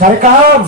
Sarikam.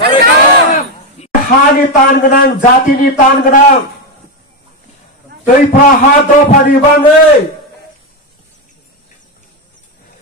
Hani tan genang, jati ni tan genang. Tui praha do padi bangai.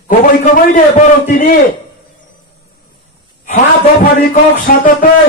Koboi de borong tini. Ha do padi kok satatai.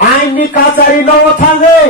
Ain ni kacari nawa thangai.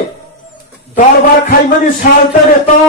Dorbar khaimani saltare to.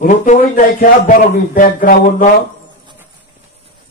Rutoi naikha borong ni background no.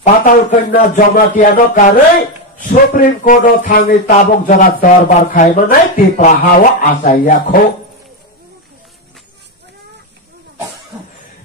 Patal kena jamatia no kare. Supreme Court of Thangi Tabok Jara Dorbar Khaimani ti prahawa asaya kho.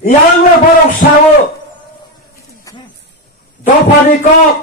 Yang le borok sawo. Dopani kok.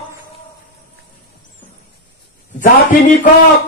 Jatini kok.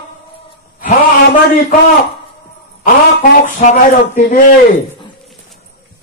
Ha amani kok. A kok samai rok tini.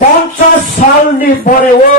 50 sal ni pore wo.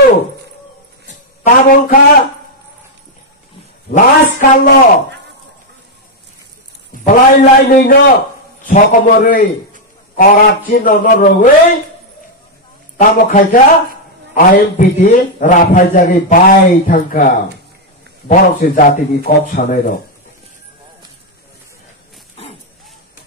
Tabong ka. Last kalau belai ni no sokomori Karachi no rowe tamo khaja IMPT rafai jagi bai thangka borok se jati ni kok sanai ro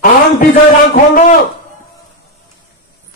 ang bijay rang khono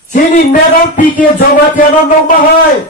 chini medal pike joma tiano no bahai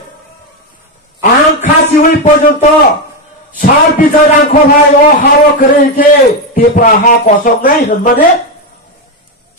ang khasi hui porjonto Sar bijay rang khobhai o hawo kare ke tipraha kosok nai hanmane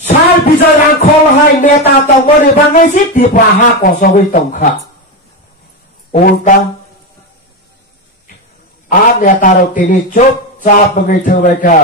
Sar bijay rang khobhai neta tongmane bangai si tipraha kosok tongkha ulta a neta ro tini chupchap bangai thawai ka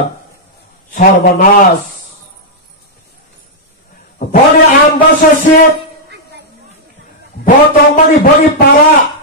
sarbanas bone ambassador botongmani boni para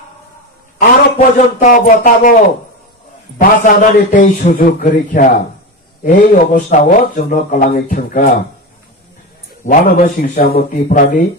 aro porjonto botabo Basanani tei sujug kerikya, obostawo jono kalangi thangka. Wanama singsa moti prani,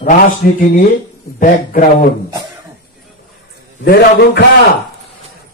rajniti ni background. Nera gungka,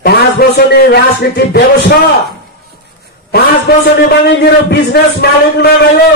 5 বছর ni rajniti ব্যবসা, 5 বছর ni bangi nero business malik na nayo.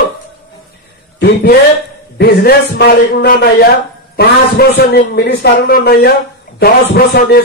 TPF business malik na naya, 5 বছর ni minister na naya, 10 বছর ni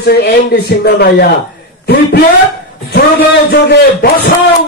MD sing na naya. TPF joge joge bosong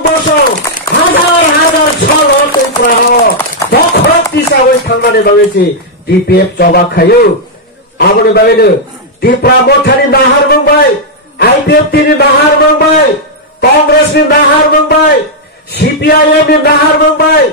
hadar cholo tipraho dokhot tisa hoi thangmane bangesi TPF joba khayo abone bagene tipra mothani nahar mumbai IPF tini nahar mumbai Congress ni nahar mumbai CPIM ni nahar mumbai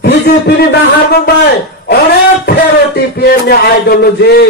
BJP ni nahar mumbai ore phero TPF ni ideology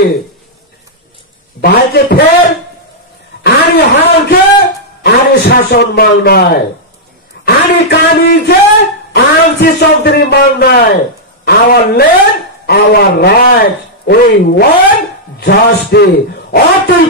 bhai ke pher Ani halke, ani sason mangnai. Ani kani ke, anti sogri mangnai. Our land, our rights. We want justice. Oh, tui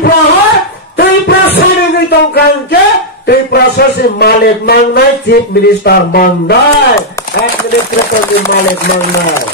prasani ni tongkang ke, tui prasasi malik mangnai, chief minister mangnai, administrator ni malik mangnai.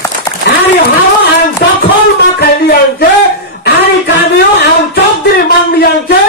Ani hawa ang dakhol makali ang ke, ani kaniyo ang sogri mangni ang ke,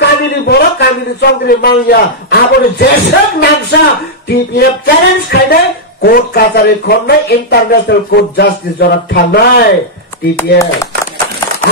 Kamili boro kamili songri mangya abone jesek nangsa TPF challenge khaide court kachari khonnai international court justice jora thanai TPF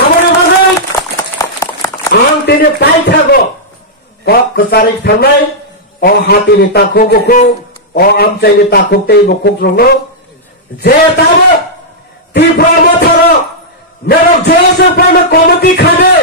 abone bagai ang tini pai thago kok kachari thanai o hati ni takhok ko o amchai ni takhok tei bokok rongno je tabo tipra motharo mero jese pone komati khade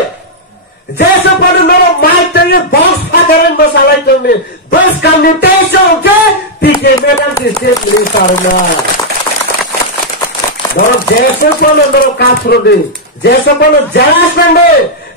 जैसे पर मेरा mic तंगे box फाकरन मसाला तंगे बस communication के पीके madam की state minister ना नरो जैसे पर मेरा काथरो दे जैसे पर जरास ने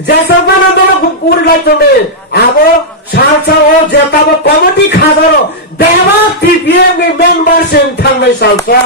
जैसे पर मेरा पूरी लाइट ने आबो सालसा ओ जेता बो कमिटी खादरो देवा टीपीए में मेंबर से थंगै सालसा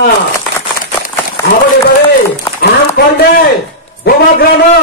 आबो ने बरे आम कोने बोमा ग्रानो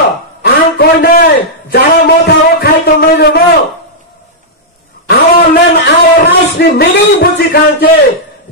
Ang koine jara motha o khai to nai no our land our rights ni many buchi kanche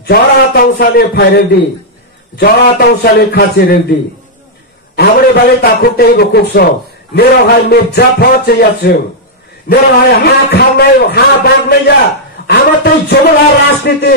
jara tangsale phairedi jara tangsale khachiredi amre bale takukte bokukso nero hai me japho cheyachung nero hai ha khamnai ha bagnai ya amatai jomala rajniti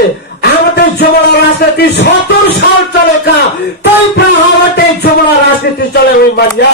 amatai jomala rajniti 70 साल चलेका tai prahavate jomala rajniti chale hui manya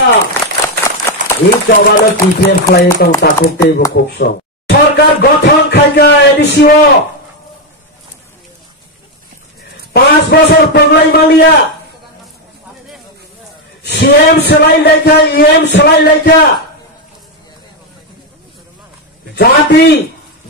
I jawala TPF play tong takuk tei bokok so सरकार गठन खाइका एडिसिओ 5 বছর পগলাই Malia CM সলাই লেখা EM সলাই লেখা জাতি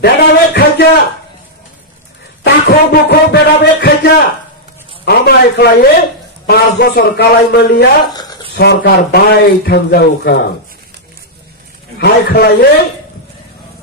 বেড়াবে খাইকা তাখো মুখো বেড়াবে খাইকা আমা একলায়ে 5 বছর কালাই মালিয়া সরকার বাই থামজাউকা হাই খলায়ে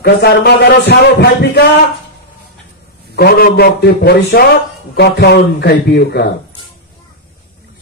কাসার মাদারো সারো ফাইপিকা গণমুক্তি পরিষদ গঠন খাইপিউকা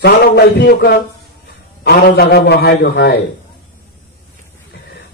চালক লাইপিউকা আরো জায়গা বহাই নহাই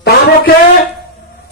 তামকে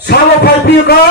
সালো ফাইপিউকা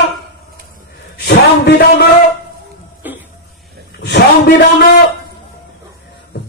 সংবিধান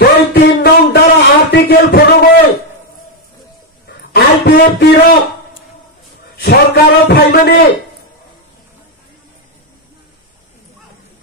2-3 নং দ্বারা আর্টিকেল 90 আইপিএফ তীর সরকার ফাইমানে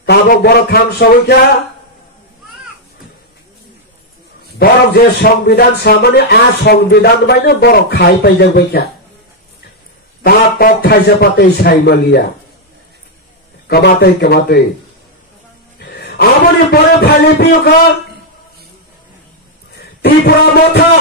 তাবক বড় খান সবাইকা বড় যে সংবিধান সামনে সংবিধান বাইনে বড় খাই পাই যাইকা তা কক খাইছে পাতে সাইমালিয়া কমাতে আমনি পরে ফাইলে পিওকা ত্রিপুরা মথা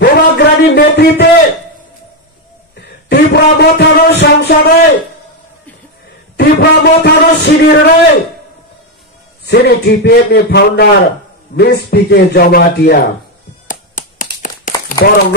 বোমাগ্রানি নেতৃত্বে ত্রিপুরা মথার সংসদে ত্রিপুরা মথার শিবিরে সিনি টিপিএম ফাউন্ডার মিস পিকে জমাটিয়া বরং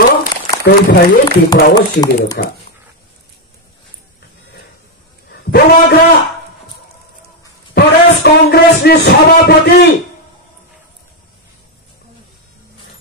তৈফাইয়ে ত্রিপুরা ও শিবিরকা বোমাগ্রা প্রদেশ কংগ্রেস নি সভাপতি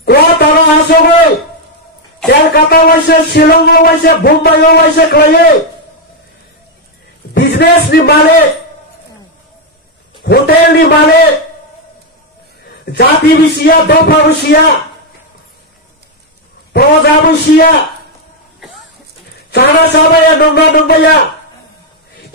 কোয়াতারা আসবে কলকাতা ওয়াইছে শিলং ওয়াইছে মুম্বাই ওয়াইছে খাইয়ে बिजनेस नी मालिक होटल नी मालिक जाति विषया दफा विषया प्रजा विषया चारा साबाया नंगा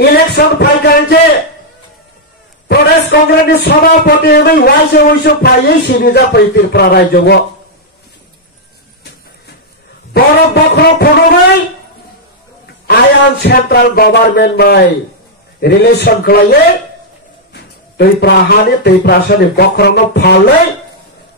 इलेक्शन फाइकांचे प्रदेश कांग्रेस नि सभापति में वाइसे फाइये सिनिजा पैतिर प्रारायजोग बरफ बखरो फनोबाय आयान सेंट्रल गवर्नमेंट में रिलेशन खालाये तैप्राहाने तैप्रासाने बखरनो फाले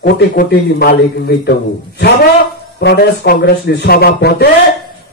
कोटी नि मालिक मितमु साबो प्रदेश कांग्रेस नि सभापति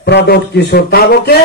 प्रदोत किशोर ताबके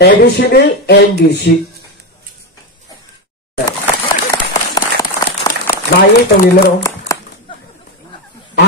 एडीसी नि एनडीसी बाये तंगिलो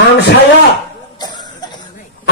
आं साया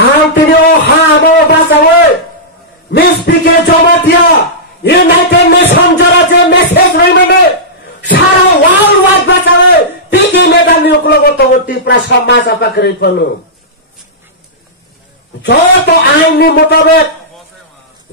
आं तिरियो हाबो बासावे मिस पिके जमातिया यूनाइटेड नेशन जरा जे मेसेज रइमेने सारा वर्ल्ड वाइड बासावे पिके मैदान नि उकलगतवती प्रासा मासा पाकरे फलो যত আইন নি মোতাবেক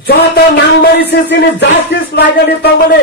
যত নাংমারি সিসিনি জাস্টিস লাগেনি তমনে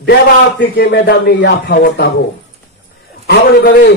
দেবা পিকে मैदान नि या फावताबो आवनि गरे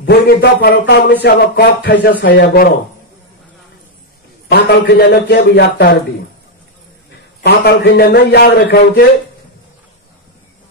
বইনি দফারো তামনি সাবা কক থাইসা সায়া বড় पातल खिन्यानो के भी याद तार दी पातल खिन्यानो याद रखाओ के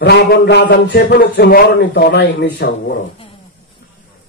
रावण राजन से पन चंगोर नि तोना इनि सावरो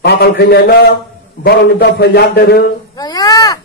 पातल खिन्यानो बरो नि दफा याद दरो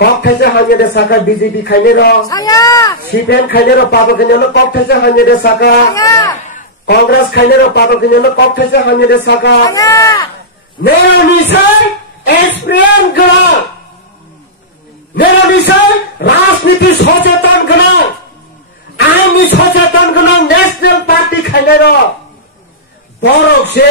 कक थाइसे हाnye दे साका बीजेपी खाइने र सीपीएम खाइने र पातल खिन्यानो कक थाइसे हाnye दे साका कांग्रेस खाइने र पातल खिन्यानो कक थाइसे हाnye दे साका मेरो निसय एक्सपीरियंस गरा मेरो विषय राजनीति सचेतन गना आइनी सचेतन गना नेशनल पार्टी खाइने र बरक से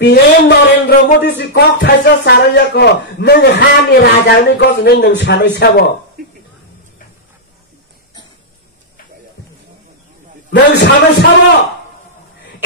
पीएम नरेंद्र मोदी से कक थाइसा सारैयाको नों हानि राजानि गस नों सानै साबो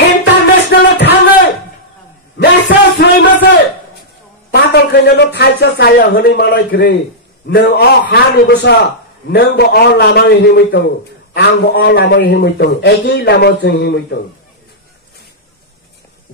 इंटरनेशनल थाङै मेसेज रइमासे पातल खैनानो थाइसा साया हनै मालाय ग्रे नों अ हानि बसा नों बो अ लामा हिमैतो आं बो अ लामा हिमैतो एकै लामा जों हिमैतो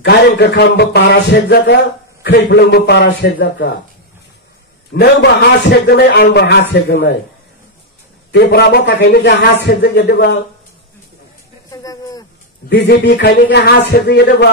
गारि गखाम बो पारा सेक जाका खैफ्लंग बो पारा सेक जाका नों बो हा सेक दनै आं बो हा सेक दनै त्रिपुरा बो थाखायनो के हा सेक जदेबा बीजेपी खायनो के हा सेक जदेबा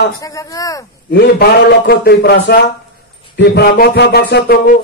ई 12 लक्ष त्रिपुरासा त्रिपुरा मथा बाक्सा तंगु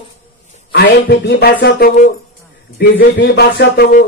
आईएनपी बाक्सा तंगु बीजेपी बाक्सा तंगो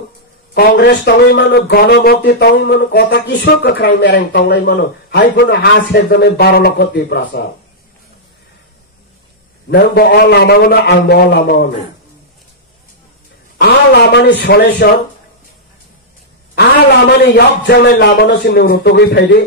कांग्रेस तंगई मानो गणमती तंगई मानो कथा किसो कखरां मेरें तंगई मानो हाइफोन हा सेदने 12 लक्ष तिप्रासा नों बो लामानो आं बो लामानो आ लामानि सलेसन आ लामानि यक जानाय लामानो सिनो रुतुगै फायदि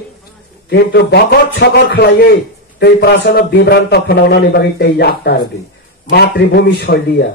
किन्तु बकत छकर खलायै तै प्रासनो बिभ्रान्त फनाउनानि बागै तै याक्टारबि मातृभूमि शैलिया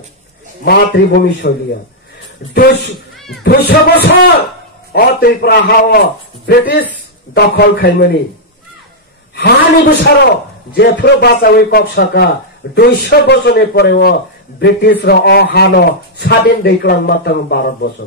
200 বছর অতিপ্রা হাওয়া ব্রিটিশ দখল খাইমনি হানি বছর যেথ্র বাঁচাওই কক্সাকা 200 বছরের পরেও ব্রিটিশরা অহানো স্বাধীন দেখলাম মাত্র ভারতবর্ষ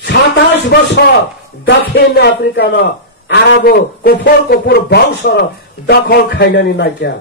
27 বছর দক্ষিণ আফ্রিকান আরব কুফর বংশর দখল খাইনানি নাইকা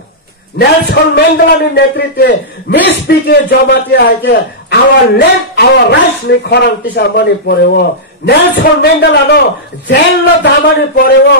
नेल्सन मेंडेलानि नेतृत्वे मिसपिके जमातिया है our land our rights नि खरंग तिसा मनि परेवो नेल्सन मेंडेला नो जेल नो दामनि परेवो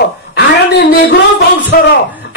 आरनि निग्रो वंशर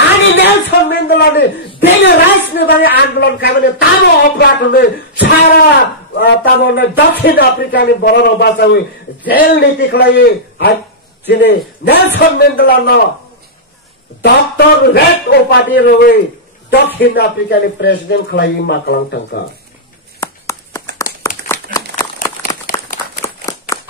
आनि नेल्सन मेंडेला नि बेने राइट्स नि बारे आन्दोलन कामने तामो अपराध ने सारा तामो ने दक्षिण अफ्रिका नि बरनो बाचावे जेल नीति खलाई चिने नेल्सन मेंडेला नो डॉक्टर रेड उपाधि रोवे दक्षिण अफ्रीका नि प्रेसिडेंट खलाई माकलां तंका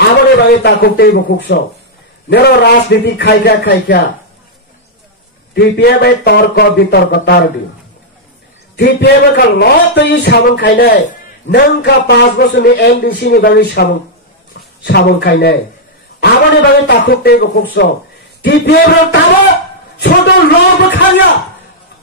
आबरे बागे ताकुते बकुक्सो नेरो राजनीति खाइका टीपीए बाय तर्क वितर्क तारबि टीपीए का ल तो ई सामन खाइनाय नंका 5 बोसोरनि एनडीसी नि बागे सामन खाइनाय आबरे बागे ताकुते बकुक्सो टीपीए रो ताबो छोटो ल बखाया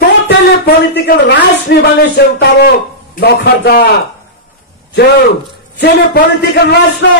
totally political राजनीति ताबो नखर्जा जों जेने political राजनो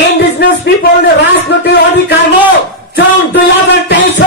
indigenous people ने राजनीति अधिकार नो जों 2023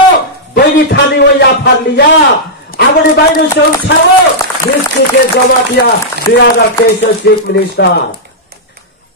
बैनी थानी वो या फालिया आबोनी बाइनो जों सावो डिस्ट्रिक्ट के जमातिया 2023 चीफ मिनिस्टर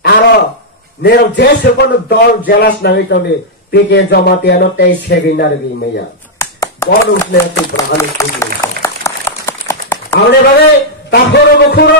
आरो नेरो जेसे कोन दल जेलास नगै तने पीके जमातिया नो 23 सेगिनार बि मैया God उसने ऐसी प्रहानी की आउने बारे ताफोरो बखोरो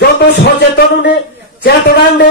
जो तो सचेतन ने चेतनान ने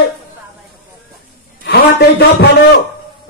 हाथे दफानो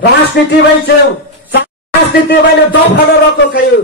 राजनीति बाइने दफानो रको खायो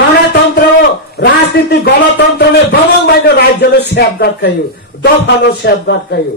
गणतन्त्र राजनीति गणतन्त्र ने बमङ बाइने राज्य ने सेफगार्ड खायो दफानो सेफगार्ड खायो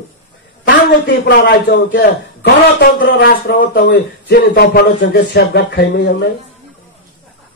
तांगे त्रिपुरा राज्य के गणतन्त्र राष्ट्र हो तवे जेने दफानो चके सेफगार्ड खाइमे यौनै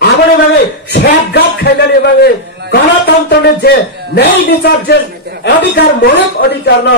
आबरे बागे सेफगार्ड खाइनाने बागे गणतन्त्र ने जे नै विचार जे अधिकार मौलिक अधिकार न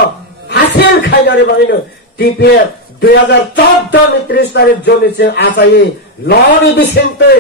हासिल खाइनाने बागे टीपीए 2014 में 30 तारिख जोने से आशाये लॉरी बिसिंते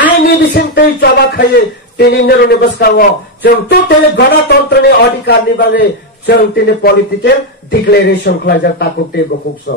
आईनी बिसिंते चबा खाइए तेने नेरो ने बसकावो जब तो तेने गणतन्त्र ने अधिकार नि बागे जब तेने पॉलिटिकल डिक्लेरेशन खलाई जा ताकुते गकुक्सो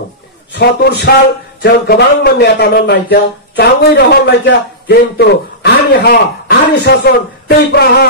70 साल जब गबांग मन नेता न नाइका चांगै रहल नाइका किंतु आनी शासन तैप्राहा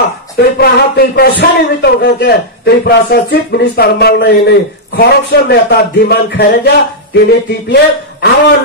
सानी मितों के तैप्राहा चीफ मिनिस्टर मांगना ही नहीं corruption नेता डिमांड खाएगा तेने टीपीए आवर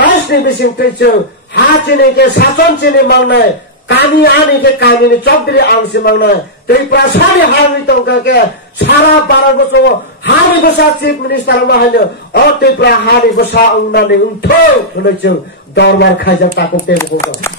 राष्ट्रीय मिशन तेचो हाचिने के शासन चिने मांगना है कामी आने के कामी ने चौधरी आंसी मांगना है तैप्राहा सानी हार मितों के सारा 12 बसो हारी बसा चीफ मिनिस्टर माहने और तैप्राहा हारी बसा उन्ना ने उठो सुनेचो दरबार खाइजा ताको टेबको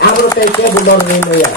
आबरो तेके बुलर नै नया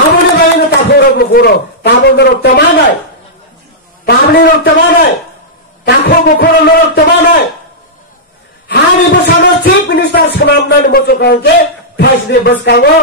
आबोले बाइनो ताफोरो बखोरो ताबोरो तमानाय ताबलेरो तमानाय ताखो बखोरो लो तमानाय हानि बसानो चीफ मिनिस्टर सनामनानि मोचो कांके फाइसले बसकावो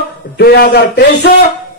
2023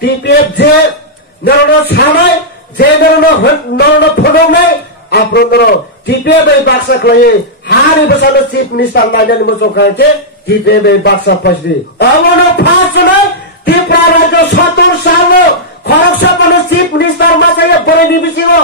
टीपीएफ जे नरनो छानाय जे नरनो फोडोनाय आप्रोंदरो टीपीएफ बाइ बाक्सा खलाये हानि बसानो चीफ मिनिस्टर लाइनानि मोचो कांके टीपीएफ बाइ बाक्सा फसदि अमनो फासने त्रिपुरा राज्य 70 साल खरक्सा पनि चीफ मिनिस्टर मा चाहिँ बरे निबिसियो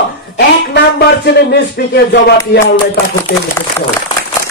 एक नम्बर चाहिँ मिसपिके जवातिया उलाई ताकुते बस्छ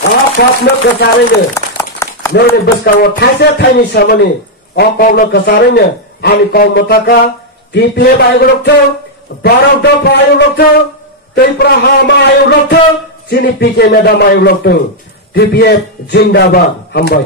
आ पाप्न कसारेने नरने बसकावो थाइसे थाइनी सामने अ पाउन कसारेने अनि कौमथका टीपीएफ आयो रक्छ बरफ द पायो रक्छ त्रिपुरा हामा आयो रक्छ चिनी पीके मैदान आयो रक्छ टीपीएफ जिंदाबाद हामबाय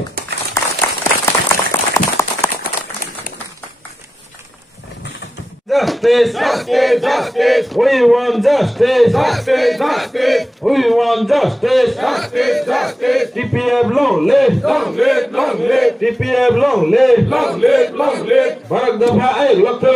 Yeah. justice. Justice, justice. We want justice. Justice, justice. We want justice. Justice, justice. TPF long live. Long live, long live. TPF long live. Long live, long live. Barak Dapha ai lộc thơ.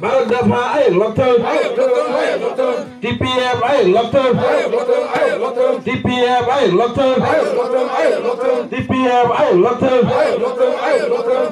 Barak Dapha ai lộc thơ. TPF ai lộc thơ. TPF ai lộc thơ. TPF ai lộc thơ.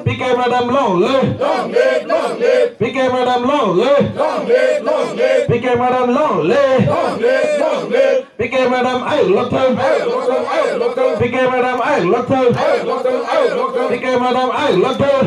PK Madam long live. Long live, long live. PK Madam long live. Long live, long live. PK Madam long live. Long live, long live. PK Madam ai lộc thơ. PK Madam ai lộc thơ. PK Madam ai lộc thơ.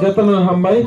Jatana hambai.